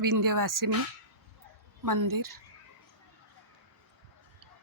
विंध्यवासिनी मंदिर,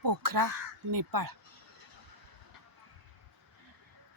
पोखरा, नेपाळ.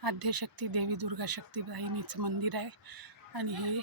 आद्यशक्ती देवी दुर्गा शक्तीबाईनीचं मंदिर आहे आणि हे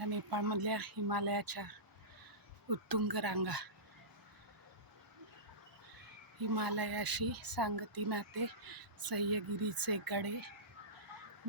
या नेपाळमधल्या हिमालयाच्या उत्तुंग रांगा, हिमालयाशी सांगती नाते सह्यागिरीचे कडे.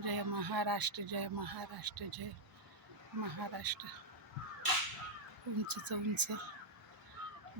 जय महाराष्ट्र, जय महाराष्ट्र, जय महाराष्ट्र. उंचच उंच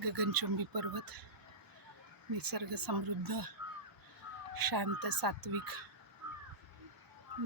गगनचुंबी पर्वत, निसर्ग समृद्ध, शांत सात्विक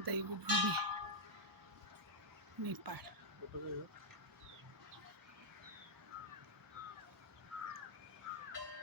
दैवभूमी नेपाळ.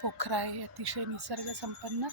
पोखरा हे अतिशय निसर्ग संपन्न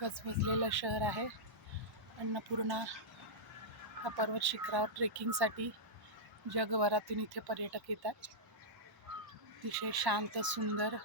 गजबजलेलं शहर आहे. अन्नपूर्णा हा पर्वत शिखरावर ट्रेकिंगसाठी जगभरातून इथे पर्यटक येतात. अतिशय शांत, सुंदर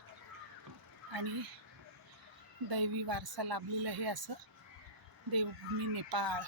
आणि दैवी वारसा लाभलेलं हे असं देवभूमी नेपाळ.